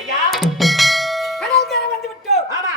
ஐயா கடற்கரை வந்து விட்டோம். ஆமா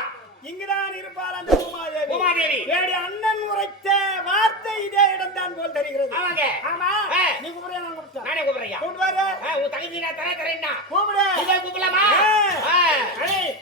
இங்குதான் இருப்பார் அந்த பூமாதேவி. பூமாதேவி என்னுடைய அண்ணன் உரைத்த வார்த்தை இதே இடம்தான் போல் தெரிகிறது. ஆமாங்க. ஆமா. ஆ. நீ கூப்பிடுறியா நான் கூப்பிட்டா? நானே கூப்பிடுறேன். கூப்பிடுவாரு. உன் தகுதி நான் தரேன்னா கூப்பிடு. இதை கூப்பிடலாமா?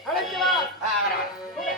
அழைச்சு வா. வர வர கூப்பிடு.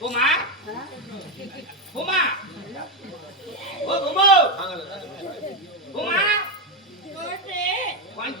பூமா பூமா ஓ பூமோ பூமா कौनरे कौन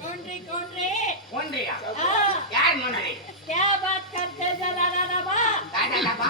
कौनरे कौनरे कौनरिया हाँ यार नोनरे क्या बात करते जरा राबा दादा लाबा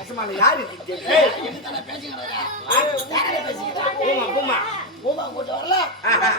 அசமான யாரு இது? ஏய் என்ன பேசிங்கடா யாரே பேசிங்கடா பூமா பூமா பூமா கூட்டி வரல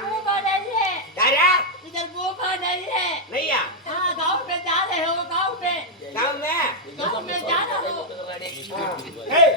बूबा नहीं है யாரா इधर बूबा नहीं है नैया हाँ गांव में जा रहे हो गांव में जा रहे हो ஏய்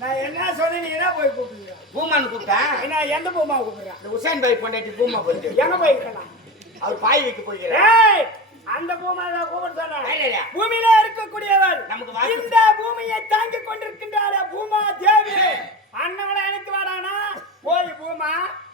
நான் என்ன சொன்னேன் நீ என்ன போய் கூப்பிடுற? பூமான்னு கூப்பிட்டா என்ன எந்த பூமாவை கூப்பிடுற? இந்த உசேன் பாய் பொண்டாட்டி பூமா வந்து எங்க போய் இருக்கலாம்? அவர் பாய் வைக்க போகிறார் ஏய் அந்த பூமாவை கூப்பிட்டு சொன்னா பூமியில இருக்கக்கூடியவர் நமக்கு வாக்கு இந்த பூமியை தாங்கிக் கொண்டிருக்கின்றாரே பூமா தேவி. அண்ணவளை எனக்கு வாடானா போய் பூமா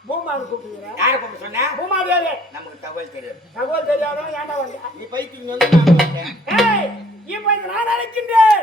பூமான்னு கூப்பிடுற. யாரை கூப்பிட சொன்னா பூமா தேவி. நமக்கு தகவல் தெரியும் தகவல் தெரியாதவன் ஏன்டா வந்த? நீ பைத்தியம் வந்து நான் வந்தேன் ஏய் இப்ப இந்த நான் அழைக்கின்றேன்.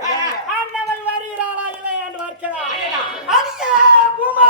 அண்ணவள் வருகிறாளா இல்லை என்று பார்க்கலாம். அடியே பூமா.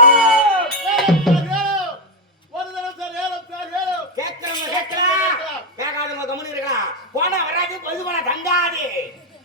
ஒரு தடவை சார் ஏலம் சார் ஏலம் கேட்கிறவங்க கேட்கலாம் கேட்காதவங்க கம்முனு இருக்கலாம் போனா வராது பொழுது போனா தங்காது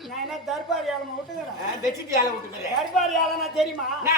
நான் என்ன தர்பாரி ஆளமா விட்டுக்கிறேன்? பெட்ஷீட் வேலை விட்டுக்கிறேன் தர்பாரி ஆளனா தெரியுமா? என்ன?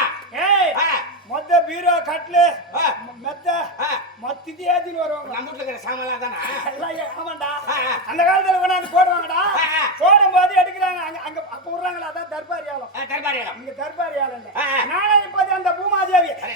ஏய் ஆ. மொத்த பீரோ கட்லு ஆ. மெத்த ஆ. மொத்தத்தி ஏத்தின்னு வருவாங்க. நம்ம வீட்டுல இருக்கிற சாமான் தானே எல்லாம் ஆமாண்டா. ஆ. அந்த காலத்துல கொண்டாந்து போடுவாங்கடா. ஆ. போடும்போது எடுக்கிறாங்க அங்க அங்க அப்ப விடுறாங்களா? அதான் தர்பாரி ஆளம். தர்பாரி இடம் இங்க தர்பாரி ஆளம் இல்ல. ஆ. நானே இப்போது அந்த பூமாதேவி. அரே.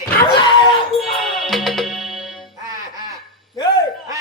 ஏய் ஆ.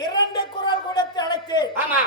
இரண்டு குரல் கொடுத்து அழைத்து ஆமா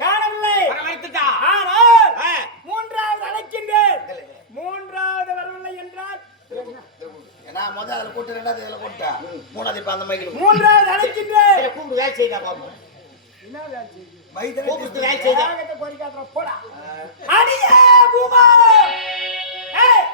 காணவில்லை. வரமளித்துட்டா ஆனால் ஆ. மூன்றாவது அழைக்கின்றேன். மூன்றாவது வரவில்லை என்றால் ஏன்னா முதல்ல அதில் கூட்டு ரெண்டாவது இதில் கூட்டா மூணாவது இப்போ அந்த மைக்கில் மூன்றாவது அழைக்கின்றேன். இதை கூப்பிட்டு வேலை செய்தா பாப்போம் என்ன வேலை செய்யுது? கூப்பிட்டு வேலை செய்தா யாகத்தை பொறிக்காதற போடா. அடியே பூமா. ஏய்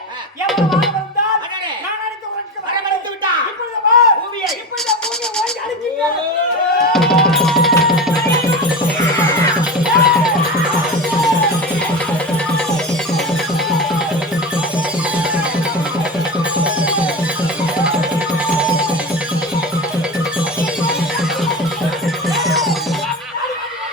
எவ்வளவு வாங்க வந்தால் அடடே. நான் அடித்து உனக்கு வரமளித்து விட்டா இப்பொழுது வா. பூமியை. இப்பொழுது பூமியை ஓடி அழைக்கின்றேன்.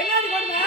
என்னடி பண்ணுங்க?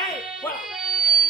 ஏய் போடா.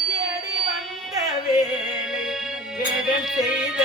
தேடி வந்த வேலை வேதம் செய்த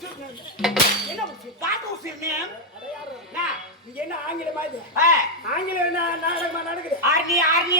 என்ன உசு? What was your name? Nah. இங்க என்ன ஆங்கிலமா இது? Hey. ஆங்கிலம் என்ன நாடகமா நடக்குது? Army.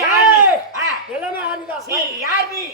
ஏய், Ah. எல்லாமே ஆர்மிதான். See, army.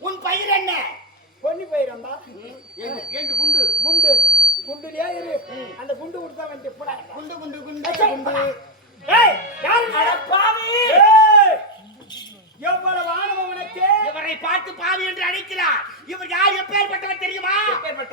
உன் பயிர் என்ன? பொன்னி போயிரந்தா எங்க குண்டு. குண்டுலயே இரு. அந்த குண்டு கொடுத்தா வந்து போடா. குண்டு. ஏய், யாரு நீ? அட பாவி. ஏய், எவ்வளவு ஆணவம் உனக்கு? இவரை பார்த்து பாவி என்று அழைக்கிறார். இவர் யார் எப்பேற்பட்டவர் தெரியுமா?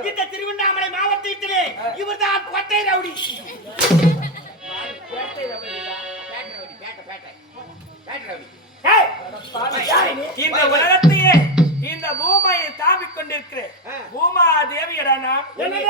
இந்த திருவண்ணாமலை மாவட்டத்திலே இவர்தான் கோட்டை ரவுடி. பேட்டை ரவடியா? பேட்டை ரவுடி. ஏய், யாரு நீ? இந்த உலகத்தையே இந்த பூமியை தாவிக் கொண்டிருக்கிற பூமா தேவியடா நான். உன்னை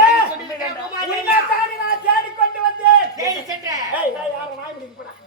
தாண்டி நான் தேடிக் கொண்டு வந்தேன். தேடி சென்றேன். ஏய், நான் யாரை நாய் பிடிக்க போறேன்?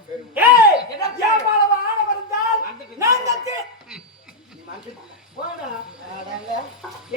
ஏய், எவ்வளவு ஆணவம் இருந்தால் நாங்கள் போடா.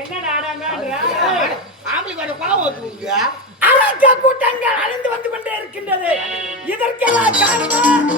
என்ன நாடாங்கன்ற? ஆம்பளைக்கு வர பாவம் ஊத்துங்க. அரக்க கூட்டங்கள் அழிந்து வந்து கொண்டே இருக்கின்றது. இதற்கெல்லாம் காரணம்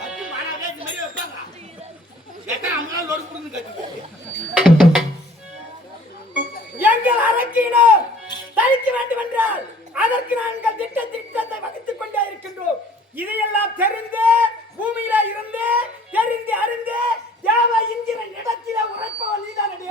கட்டி மானாவே இந்த மாதிரி வைப்பாங்க. எத்தனை அம்மாள் லோடு குடுன்னு கட்டி. எங்கள் அரக்கினம் தடுக்க வேண்டும் என்றால் அதற்கு நாங்கள் திட்டத்தை வகுத்துக் கொண்டே இருக்கின்றோம். இதையெல்லாம் தெரிந்து பூமியில இருந்து தெரிந்து அறிந்து தேவ இந்திரன் இடத்தில உரைப்பவன் நீதானடி.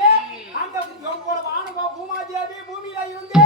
அந்த எவ்வளவு ஆணவ பூமாதேவி பூமியில இருந்து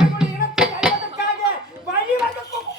எங்களுடைய இனத்தை அழிவதற்காக வழிவகுக்கும்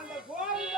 அந்த கோவில்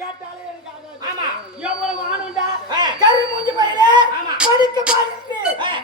கேட்டாலே எனக்கு ஆமா. எவ்வளவு ஆணுண்டா ஆ. கரு மூஞ்சி பையில ஆமா. படிக்க பாருங்க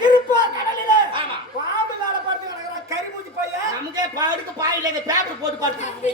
திருப்பார் கடலில ஆமா. பாம்பு மேல படுத்து கிடக்குற கரு மூஞ்சி பைய நமக்கே பாடுக்கு பாயில இந்த பேப்பர் போட்டு பார்த்து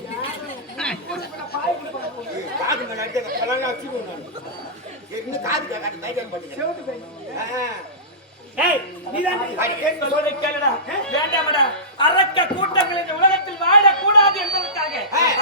காது மேல அடிக்க பலனா வச்சுக்கணும். இன்னும் காது காட்டு மைதம் பண்ணுங்க. ஏய் நீதான் சொல்வதை கேளுடா. வேண்டாமடா. அரக்க கூட்டங்கள் இந்த உலகத்தில் வாழக்கூடாது என்பதற்காக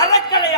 அரக்களை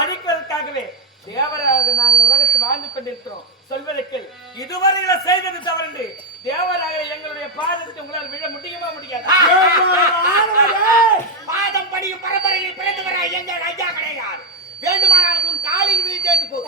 அழிப்பதற்காகவே தேவராக நாங்கள் உலகத்தில் வாழ்ந்து கொண்டிருக்கிறோம். சொல்வதற்கு இதுவரையில செய்தது தவறு. தேவராக எங்களுடைய பாதத்தை உங்களால் விழ முடியுமா முடியாது? பாதம் படியும் பரம்பரையில் பிறந்து வர எங்கள் ஐயா கிடையாது. வேண்டுமானால் உன் காலில் வீழ்ந்து போ.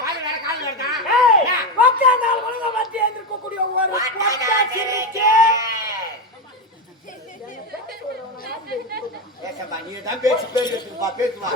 பாரு வேற கால் வருதா? உட்கார்ந்தால் உலக மத்திய இருக்கக்கூடிய ஒரு பொட்டா சிரிச்சு ஏசப்பா நீ தான் பேசுவா பேசுவா.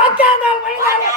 உட்கார்ந்தால் என்ன சாமி?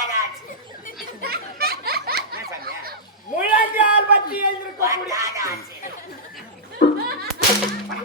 முழங்கால் மத்திய இருக்கக்கூடிய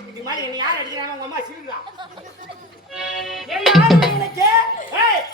இது மாதிரி என்ன யார் அடிக்கிறாங்க? உங்க அம்மா சிரிக்கிறா. எல்லாருக்கு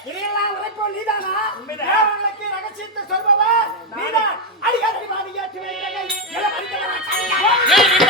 இதையெல்லாம் உரைப்போம் நீதானா? தேவர்களுக்கு ரகசியத்தை சொல்பவா நீதான். அடியாற்றி வாதியாற்றி வைத்ததை எல்லாம் படித்தவரா?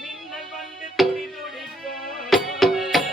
மின்னல் வந்து துடி துடிக்கும்.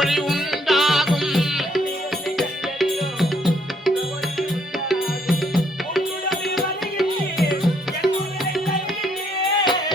ஒளி உண்டாகும்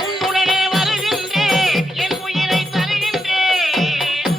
உன்னுடனே வருகின்றேன் என் உயிரை தருகின்றேன்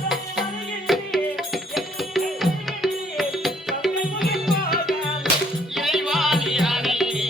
இறைவாணி ஆணையிலே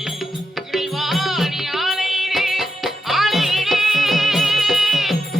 இறைவாணி ஆணையிலே ஆணையிலே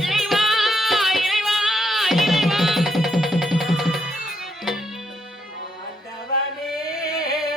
இறைவா இறைவா இறைவா ஆண்டவனே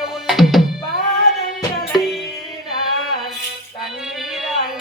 உன் பாதங்களை நான் தண்ணீராய்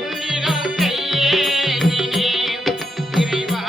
உன்னிடம் கையேந்தினே இறைவா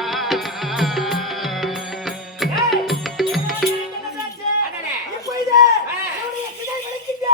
அண்ணனே, இப்பொழுது என்னுடைய சிதை விளக்கிட்டு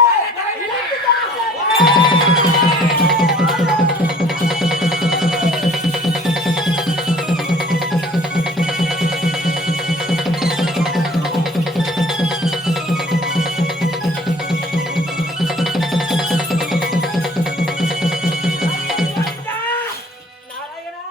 நாராயணா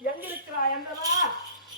எங்க இருக்கிறாய் என்றவா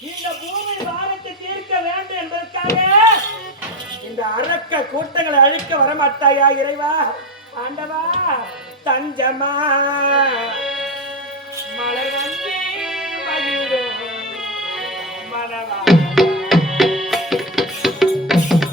இந்த பூமி பாரத்தை தீர்க்க வேண்டும் என்பதற்காக இந்த அரக்க கூட்டங்களை அழிக்க வரமாட்டாயா இறைவா ஆண்டவா தஞ்சமா மலர் வந்து மகிழும் மனவா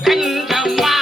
கந்தம்மா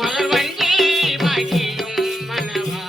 மலர் வஞ்சி மகிழும் மனவா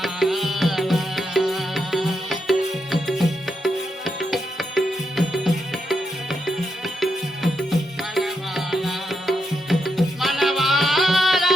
மனவாளா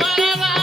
மனவாளா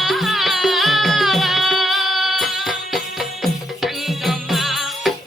கந்தம்மா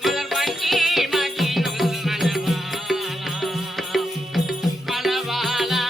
மலர் வஞ்சி மகிழும் மனவாளா மனவாளா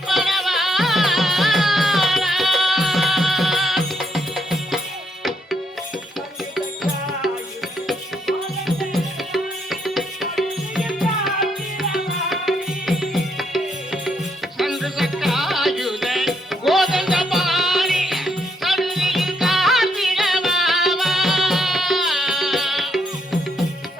மனவாளா சன்று சக்காயுத கோதண்ட பாணி சல்லியின் காத்திடவாவா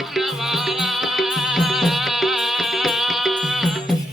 மனவாளா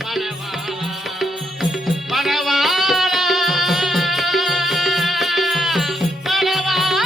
மனவாளா மனவாளா மனவாளா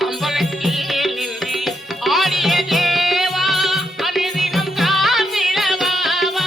அம்பலத்தில் நின்று ஆடிய தேவா அனுதினம் காத்திடவாவா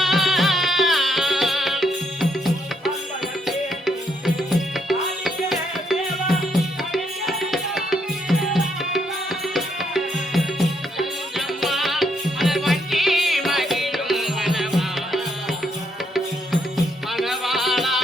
அம்மா மலர் வஞ்சி மகிழும் மனவாளா மனவாளா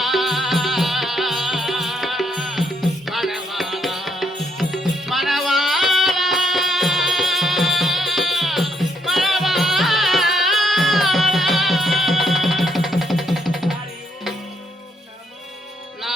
மனவாளா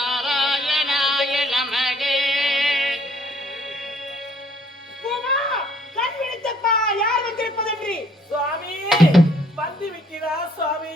நாராயணாய நமகே பூமா கண் விழித்தப்பா யார் வந்திருப்பதென்று சுவாமி வந்து விட்டீரா சுவாமி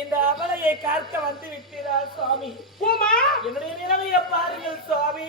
இந்த அபலையை காக்க வந்து விட்டீரா சுவாமி பூமா என்னுடைய நிலைமையை பாருங்கள் சுவாமி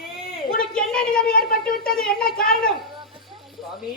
உனக்கு என்ன நிலைமை ஏற்பட்டு விட்டது என்ன காரணம் சுவாமி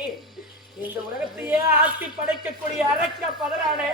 இந்த உலகத்தையே ஆட்டி படைக்கக்கூடிய அரக்க பதறானே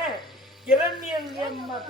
இரண்யன்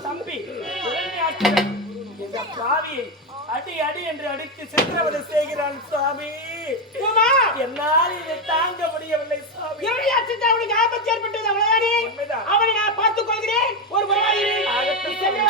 தம்பி இரண்யாட்சன் இந்த பாவியை அடி அடி என்று அடித்து சித்திரவதை செய்கிறான் சுவாமி பூமா என்னால் இதை தாங்க முடியவில்லை சுவாமி அவனுக்கு ஆபத்து ஏற்பட்டது அவ்வளவுதானே உண்மைதான். அவனை நான் பார்த்துக் கொள்கிறேன் ஒரு பரவாயில்லை ஆகட்டும். நீ சென்று